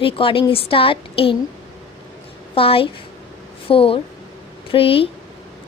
Recording start in 5, 4, 3,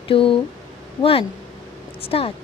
2, 1. Start.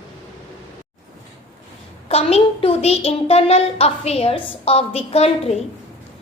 Coming to the internal affairs of the country,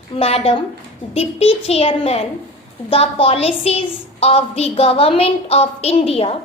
Madam Deputy Chairman, the policies of the Government of India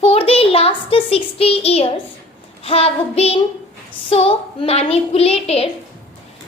for the last 60 years have been so manipulated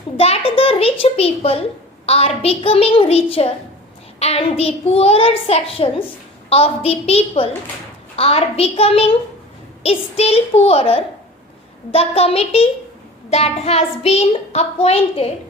that the rich people are becoming richer and the poorer sections of the people are becoming still poorer. The committee that has been appointed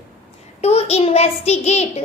to investigate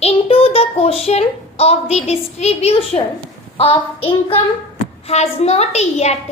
into the question of the distribution of income has not yet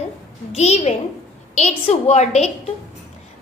given its verdict,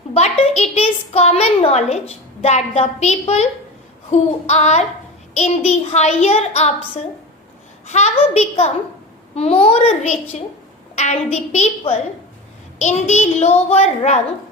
but it is common knowledge that the people who are in the higher ups have become more rich and the people in the lower rung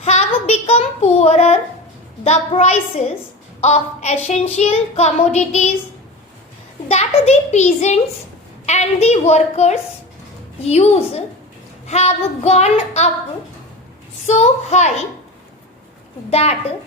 have become poorer. The prices of essential commodities that the peasants and the workers use have gone up so high that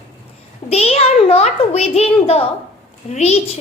they are not within the reach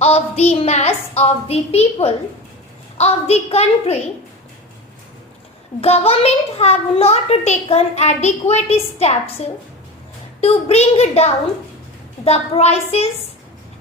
of the mass of the people of the country. Government have not taken adequate steps to bring down the prices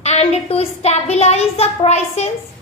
and to stabilize the prices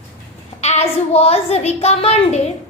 as was recommended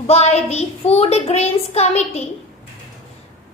by the Food Grains Committee.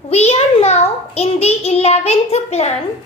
We are now in the 11th plan.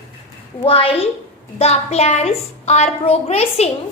While the plans are progressing,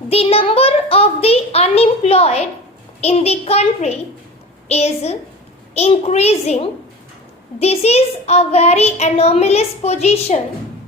the number of the unemployed in the country is increasing. This is a very anomalous position.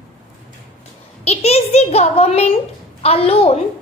It is the government alone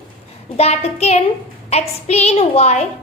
that can explain why,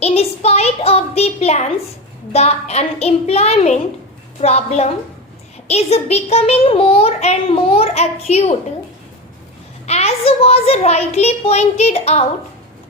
in spite of the plans, the unemployment problem is becoming more and more acute. As was rightly pointed out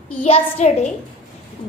yesterday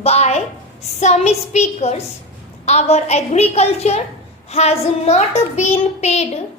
by some speakers, our agriculture has not been paid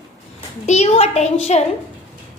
due attention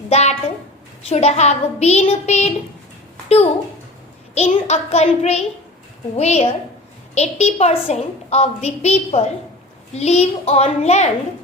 that should have been paid to in a country where 80% of the people live on land.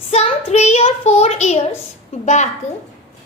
Some 3 or 4 years back,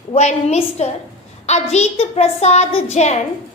when Mr. Ajit Prasad Jain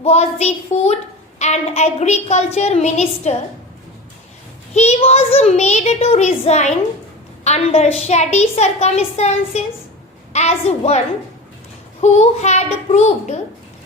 was the Food and Agriculture Minister, he was made to resign under shady circumstances as one who had proved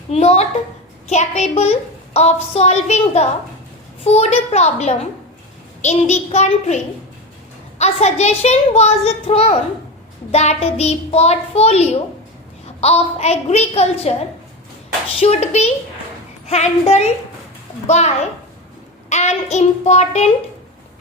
not capable of solving the food problem in the country. A suggestion was thrown that the portfolio of agriculture should be handled by an important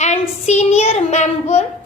and senior member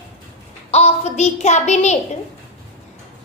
of the cabinet,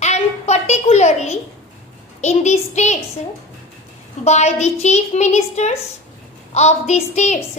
and particularly in the states by the chief ministers of the states,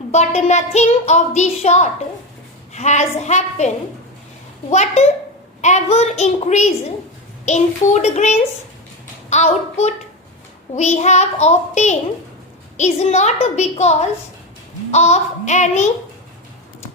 but nothing of the sort has happened. Whatever increase in food grains output we have obtained is not because of any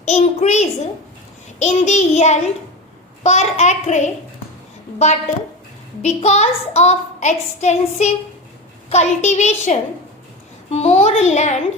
increase in the yield per acre, but because of extensive cultivation. More land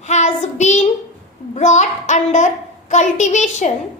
has been brought under cultivation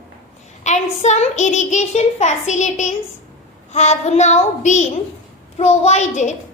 and some irrigation facilities have now been provided,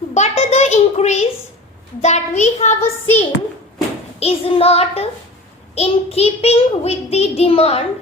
but the increase that we have seen is not in keeping with the demand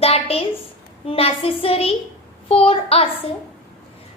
that is necessary for us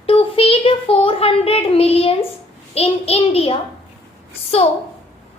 to feed 400 millions in India. So,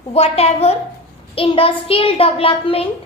whatever industrial development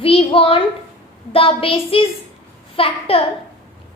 we want, the basis factor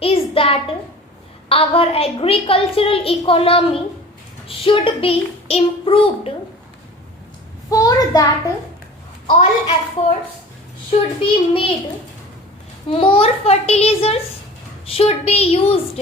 is that our agricultural economy should be improved. For that, all efforts should be made. More fertilizers should be used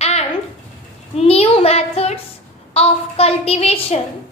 and new methods of cultivation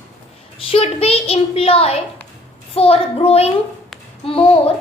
should be employed for growing more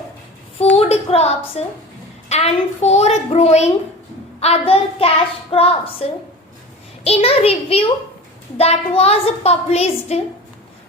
food crops and for growing other cash crops. In a review that was published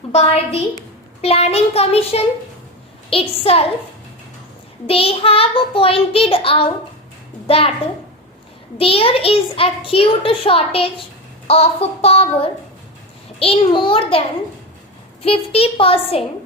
by the Planning Commission itself, they have pointed out that there is acute shortage of power in more than 50%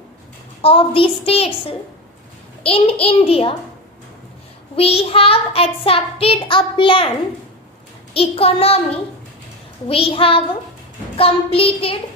of the states in India. We have accepted a plan economy. We have completed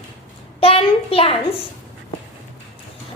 10 plans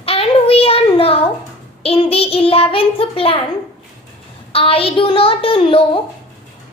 and we are now in the 11th plan. I do not know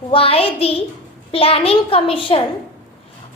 why the Planning Commission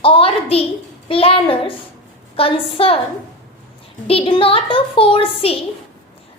or the planners concerned did not foresee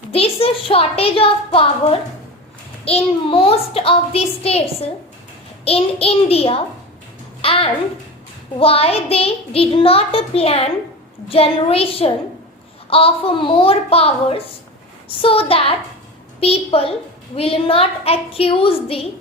this shortage of power in most of the states in India and why they did not plan generation of more powers so that people will not accuse the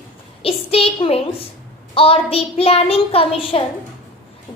statements or the Planning Commission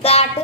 that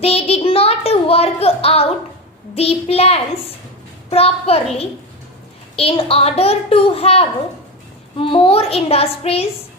they did not work out the plans properly in order to have more industries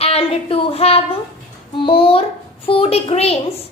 and to have more food grains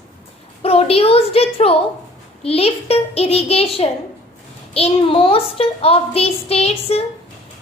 produced through lift irrigation in most of the states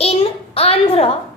in Andhra,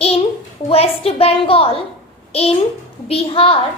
in West Bengal, in Bihar,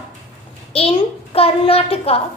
in Karnataka.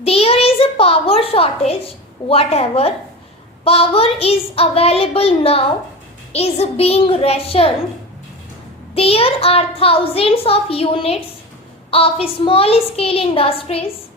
There is a power shortage. Whatever power is available now is being rationed. There are thousands of units of small scale industries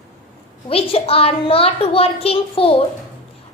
which are not working for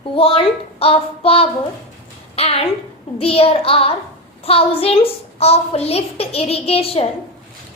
want of power, and there are thousands of lift irrigation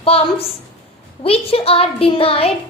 pumps which are denied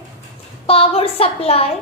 power supply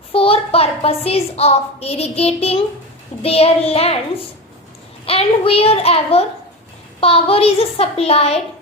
for purposes of irrigating their lands, and wherever power is supplied,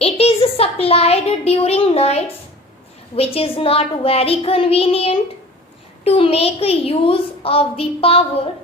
it is supplied during nights, which is not very convenient to make use of the power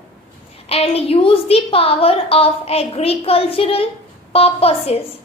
and use the power of agricultural purposes.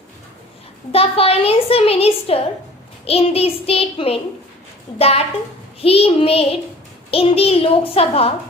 The finance minister, in the statement that he made in the Lok Sabha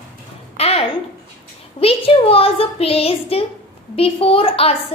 and which was placed before us,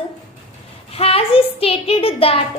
has stated that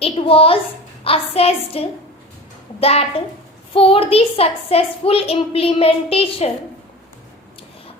it was assessed that for the successful implementation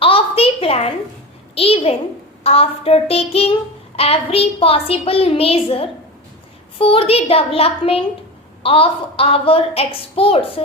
of the plan, even after taking every possible measure for the development of our exports,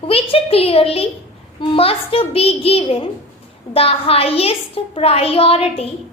which clearly must be given the highest priority,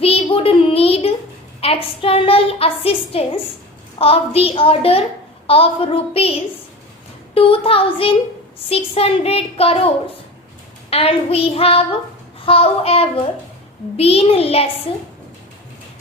we would need external assistance of the order of rupees 2,600 crores, and we have, however, been less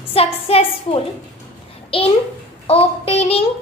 successful in obtaining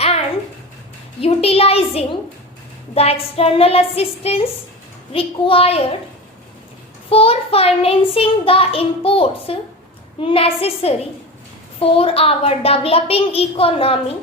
and utilizing the external assistance required for financing the imports necessary for our developing economy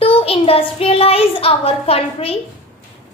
to industrialize our country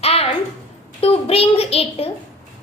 and to bring it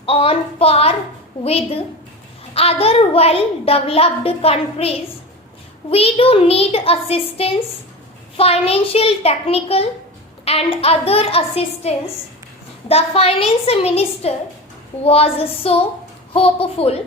on par with other well-developed countries. We do need assistance, financial, technical and other assistance. The finance minister was so hopeful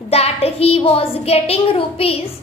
that he was getting rupees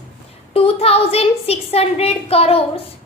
2,600 crores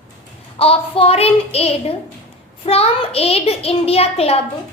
of foreign aid from Aid India Club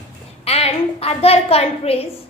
and other countries,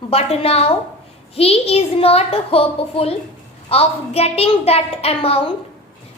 but now he is not hopeful of getting that amount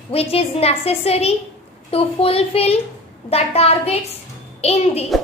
which is necessary to fulfill the targets in the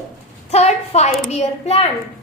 third 5-year plan.